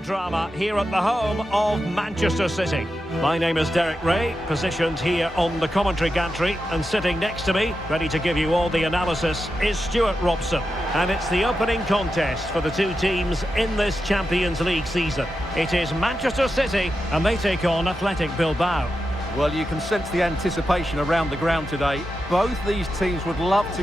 Drama here at the home of Manchester City. My name is Derek Ray, positioned here on the commentary gantry, and sitting next to me, ready to give you all the analysis, is Stuart Robson. And it's the opening contest for the two teams in this Champions League season. It is Manchester City, and they take on Athletic Bilbao. Well, you can sense the anticipation around the ground today. Both these teams would love to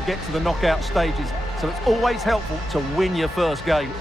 get to the knockout stages, so it's always helpful to win your first game.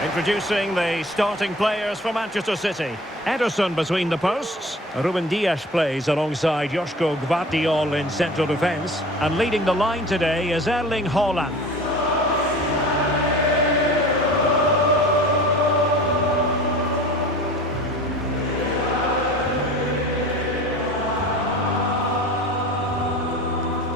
Introducing the starting players for Manchester City. Ederson between the posts. Ruben Dias plays alongside Joško Gvardiol in central defence. And leading the line today is Erling Haaland.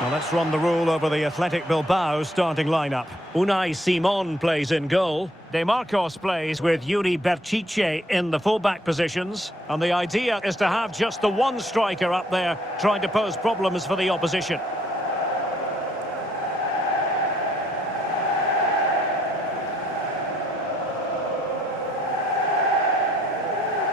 Well, let's run the rule over the Athletic Bilbao starting lineup. Unai Simon plays in goal. De Marcos plays with Yuri Berchiche in the fullback positions. And the idea is to have just the one striker up there trying to pose problems for the opposition.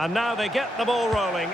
And now they get the ball rolling.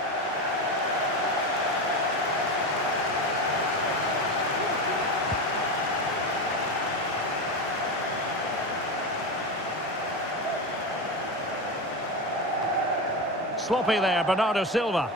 Sloppy there, Bernardo Silva.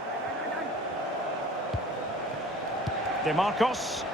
De Marcos.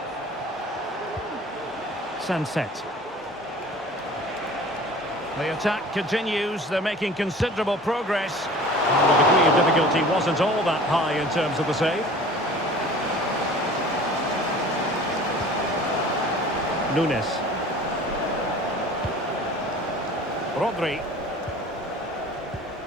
Sunset. The attack continues. They're making considerable progress. The degree of difficulty wasn't all that high in terms of the save. Nunes. Rodri.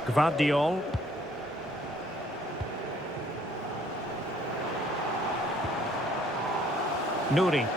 Gvardiol. Nuri.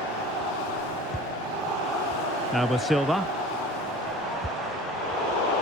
Now with Silva.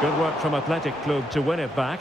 Good work from Athletic Club to win it back.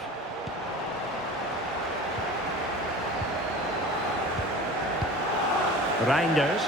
Reinders.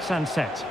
Sunset.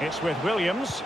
It's with Williams.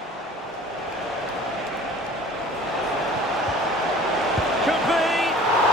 Could be!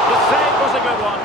The save was a good one.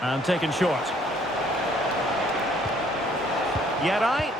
And taken short. Yerai.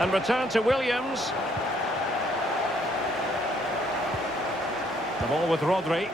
And return to Williams. The ball with Rodri.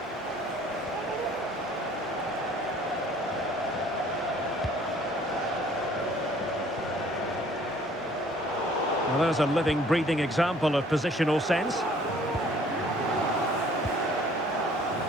Well, there's a living, breathing example of positional sense.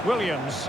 Williams.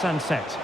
Sunset.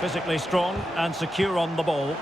Physically strong and secure on the ball.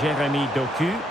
Jeremy Doku.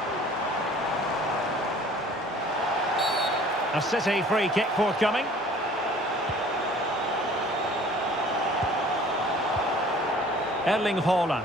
A City free kick forthcoming. Erling Haaland.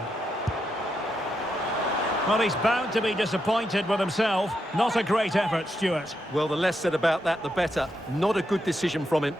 Well, he's bound to be disappointed with himself. Not a great effort, Stuart. Well, the less said about that, the better. Not a good decision from him.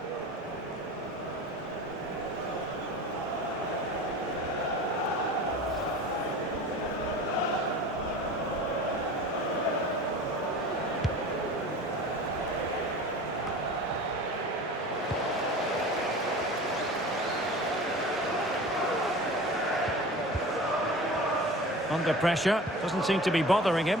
Under pressure, doesn't seem to be bothering him.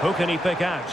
Who can he pick out?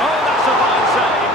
Oh, that's a fine save.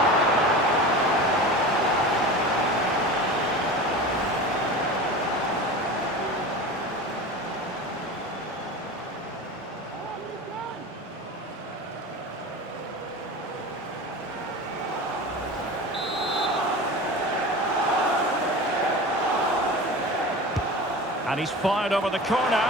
And he's fired over the corner.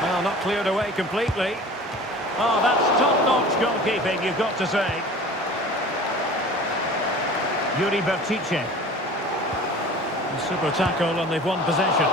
Well, not cleared away completely. Oh, that's top-notch goalkeeping, you've got to say. Yuri Bertice. Super tackle, and they've won possession.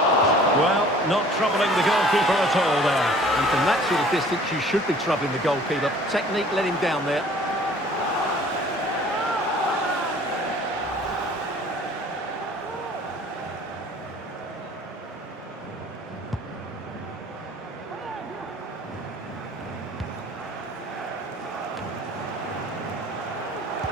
Well, not troubling the goalkeeper at all there. And from that sort of distance, you should be troubling the goalkeeper. Technique let him down there.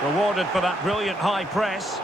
Rewarded for that brilliant high press.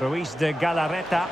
Ruiz de Galarreta.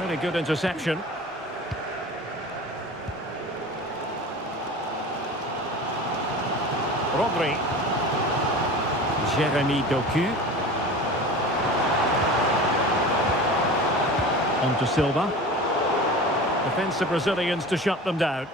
Really good interception. Rodri. Jeremy Doku. On to Silva. Defensive Brazilians to shut them down.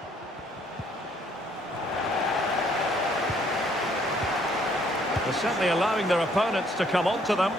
They're certainly allowing their opponents to come onto them.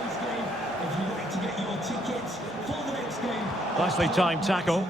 Nicely timed tackle.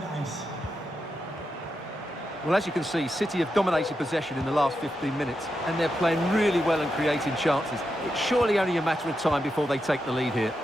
Well, as you can see, City have dominated possession in the last 15 minutes, and they're playing really well and creating chances. It's surely only a matter of time before they take the lead here.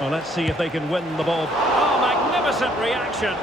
Well, let's see if they can win the ball. Oh, magnificent reaction.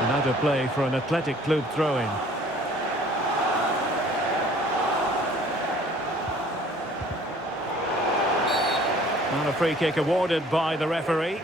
And out of play for an Athletic Club throw-in. And a free kick awarded by the referee.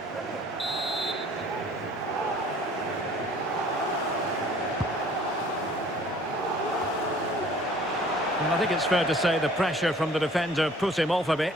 Well, I think it's fair to say the pressure from the defender put him off a bit.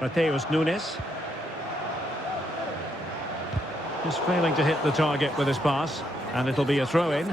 Mateus Nunes. Just failing to hit the target with his pass, and it'll be a throw-in.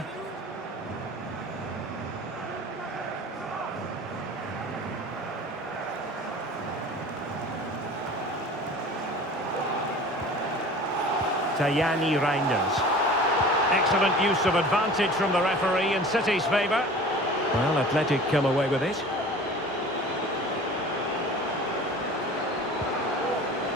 Tajani Reinders. Excellent use of advantage from the referee in City's favour. Well, Athletic come away with it.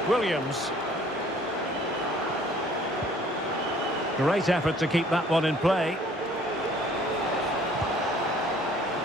Williams. Great effort to keep that one in play.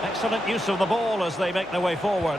Excellent use of the ball as they make their way forward.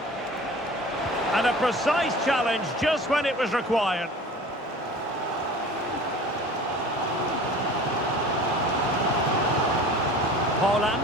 And a precise challenge just when it was required. Holland.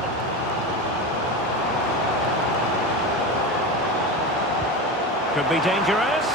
Could be dangerous.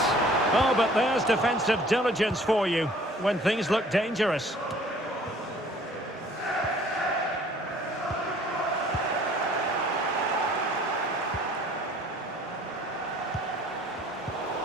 Oh, but there's defensive diligence for you when things look dangerous.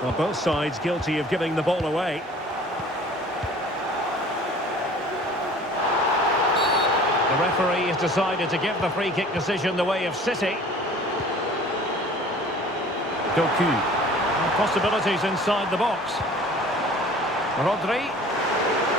Well, both sides guilty of giving the ball away. The referee has decided to give the free kick decision the way of City. Doku. And possibilities inside the box. Rodri.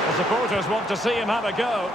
The supporters want to see him have a go.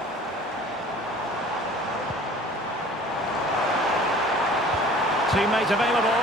Teammate available.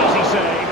Easy save.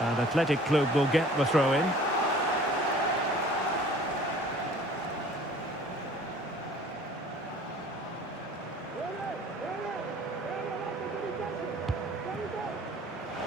And Athletic Club will get the throw-in.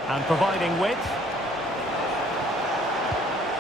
And providing width.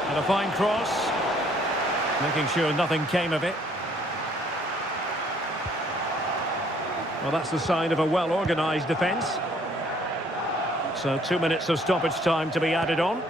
And a fine cross. Making sure nothing came of it. Well, that's the sign of a well-organised defence. So 2 minutes of stoppage time to be added on.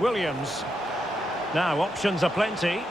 Williams. Now options are plenty.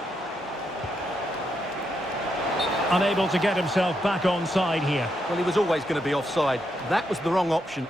Unable to get himself back onside here. Well, he was always going to be offside. That was the wrong option.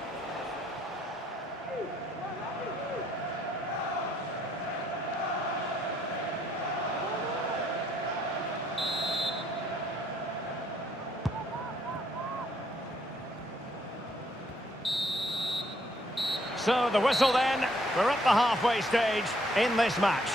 So the whistle then. We're at the halfway stage in this match.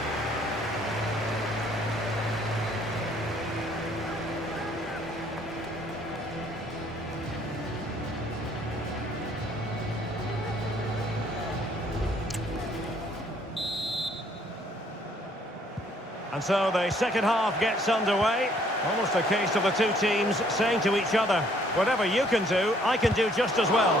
And so the second half gets underway. Almost a case of the two teams saying to each other, whatever you can do, I can do just as well.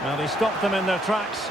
Now they stopped them in their tracks.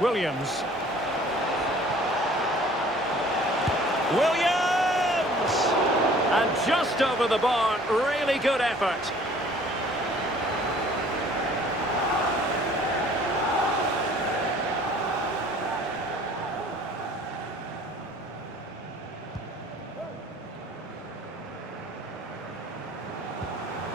Williams. Williams! And just over the bar, really good effort.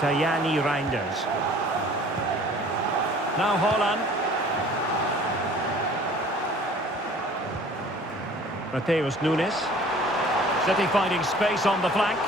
Tajani Reinders. Now Holland. Mateus Nunes. City finding space on the flank.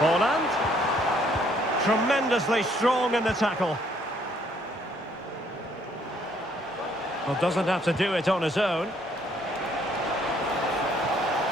Holland. Tremendously strong in the tackle. Well, doesn't have to do it on his own.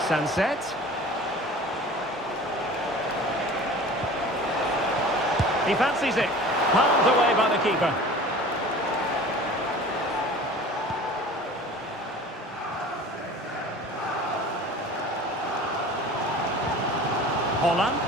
Sunset. He fancies it. Palmed away by the keeper. Holland.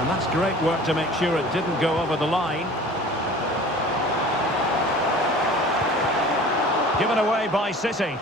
And that's great work to make sure it didn't go over the line. Given away by City.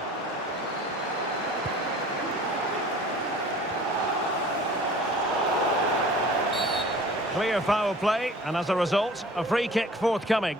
Clear foul play, and as a result, a free kick forthcoming.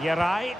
Yerai.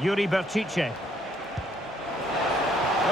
Yuri Berchiche.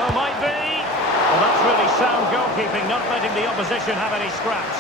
Oh, might be. Well, that's really sound goalkeeping, not letting the opposition have any scraps.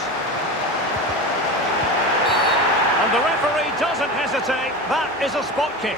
And And the referee doesn't hesitate. That is a spot kick.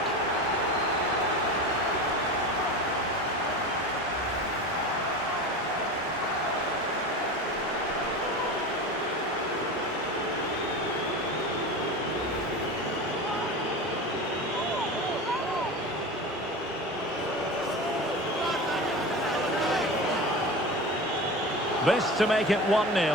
This to make it 1-0. In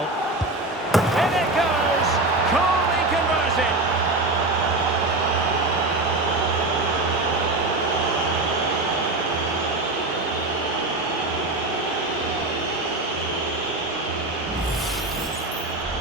it goes! Coolly converted!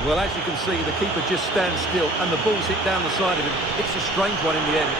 Well, as you can see, the keeper just stands still and the ball's hit down the side of him. It's a strange one in the end.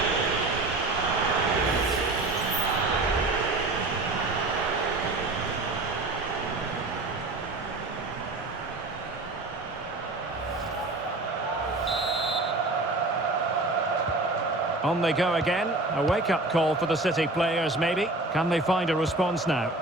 On they go again. A wake-up call for the City players, maybe. Can they find a response now?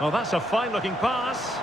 Oh, that's a fine-looking pass.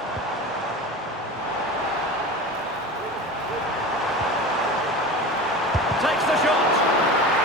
Takes the shot.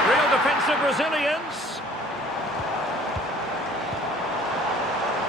Real defensive resilience.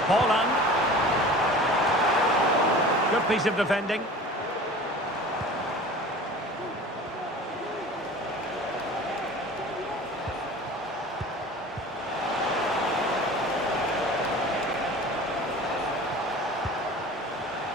Holland. Good piece of defending.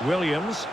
Williams.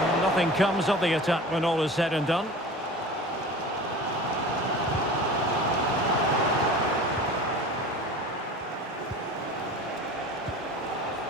Well, nothing comes of the attack when all is said and done.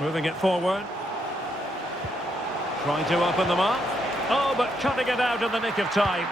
Moving it forward. Trying to open them up. Oh, but cutting it out in the nick of time.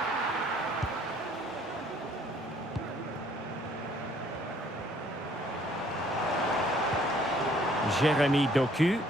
Jeremy Doku.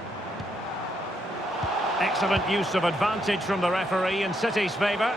Excellent use of advantage from the referee in City's favour.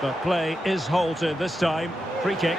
But play is halted this time. Free kick.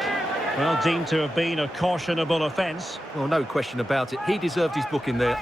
Well, deemed to have been a cautionable offence. Well, no question about it. He deserved his booking there.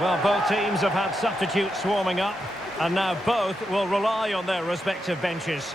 Well, both teams have had substitutes warming up, and now both will rely on their respective benches.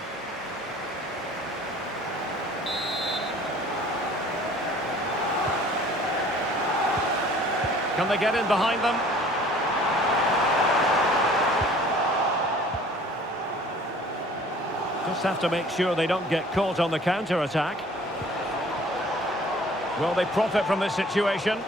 Can they get in behind them? Just have to make sure they don't get caught on the counter-attack. Will they profit from this situation?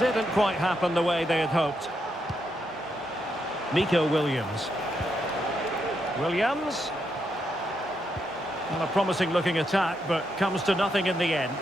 Didn't quite happen the way they had hoped. Nico Williams. Williams. Well, a promising-looking attack, but comes to nothing in the end.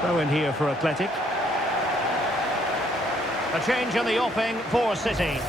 Throw in here for Athletic. A change in the offing for City.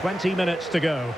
"20 minutes to go.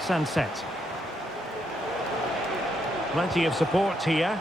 Sunset. Plenty of support here.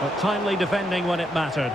But timely defending when it mattered.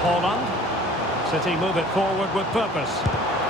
Holland. City move it forward with purpose.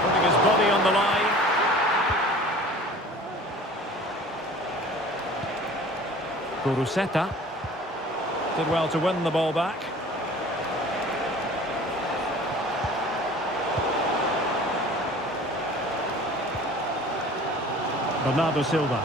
Putting his body on the line. Kuruseta. Did well to win the ball back. Bernardo Silva.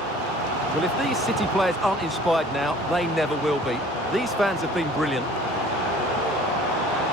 Well, if these City players aren't inspired now, they never will be. These fans have been brilliant.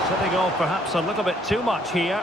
Setting off perhaps a little bit too much here.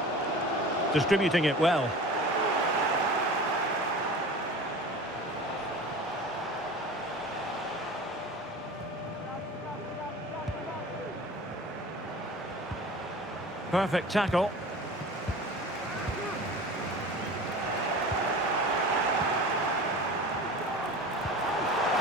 Distributing it well. Perfect tackle.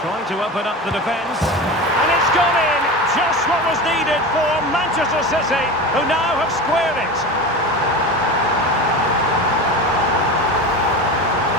Trying to open up the defence. And it's gone in! Just what was needed for Manchester City, who now have squared it.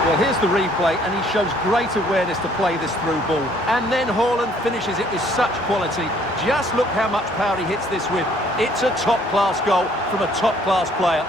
Well, here's the replay, and he shows great awareness to play this through ball. And then Haaland finishes it with such quality. Just look how much power he hits this with. It's a top-class goal from a top-class player.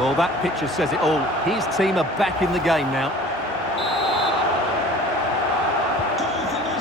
Well, that picture says it all. His team are back in the game now.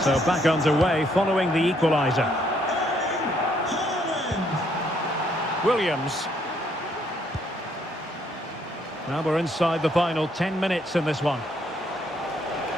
So back underway following the equaliser. Williams. Now we're inside the final 10 minutes in this one.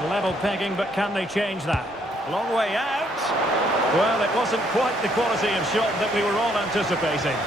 Level pegging, but can they change that? Long way out. Well, it wasn't quite the quality of shot that we were all anticipating.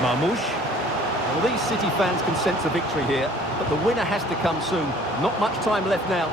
Marmouche. Well, these City fans can sense a victory here, but the winner has to come soon. Not much time left now.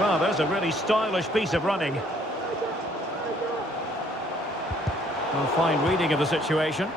Well, there's a really stylish piece of running. Well, fine reading of the situation.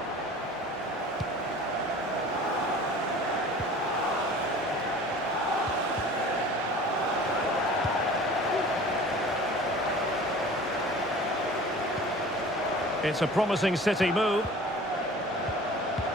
It's a promising City move.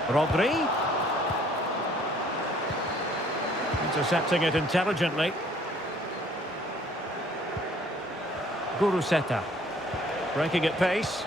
Rodri. Intercepting it intelligently. Guruseta. Breaking at pace.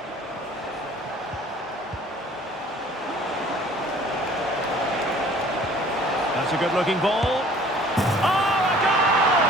That's a good-looking ball. Oh, a goal!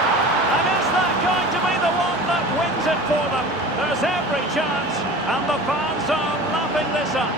And is that going to be the one that wins it for them? There's every chance, and the fans are lapping this up.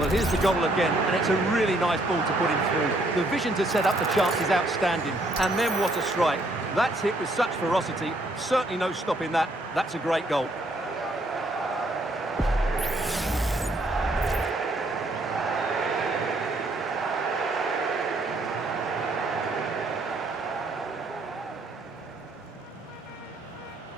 Well, here's the goal again, and it's a really nice ball to put him through. The vision to set up the chance is outstanding, and then what a strike. That's hit with such ferocity, certainly no stopping that. That's a great goal.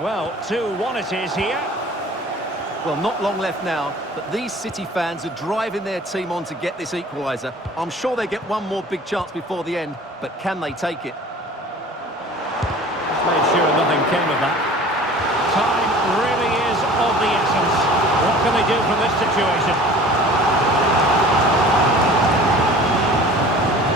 Well, 2-1 it is here. Well, not long left now, but these City fans are driving their team on to get this equaliser. I'm sure they get one more big chance before the end, but can they take it? Just made sure nothing came of that. Time really is of the essence. What can they do from this situation?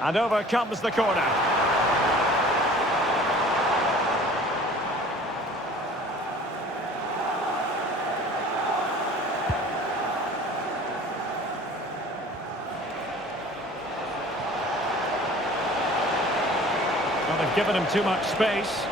And over comes the corner. Well, they've given him too much space.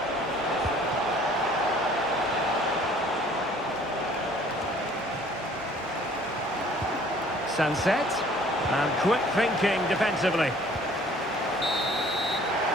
Sunset. And quick thinking defensively.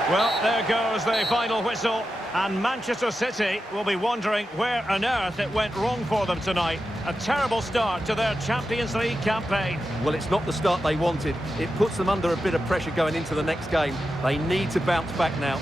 Well, there goes the final whistle, and Manchester City will be wondering where on earth it went wrong for them tonight. A terrible start to their Champions League campaign. Well, it's not the start they wanted. It puts them under a bit of pressure going into the next game. They need to bounce back now.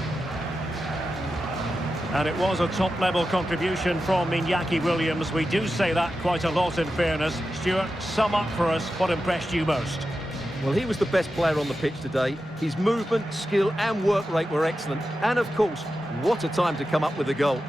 And it was a top-level contribution from Iñaki Williams. We do say that quite a lot in fairness. Stuart, sum up for us what impressed you most. Well, he was the best player on the pitch today. His movement, skill and work rate were excellent. And, of course, what a time to come up with a goal.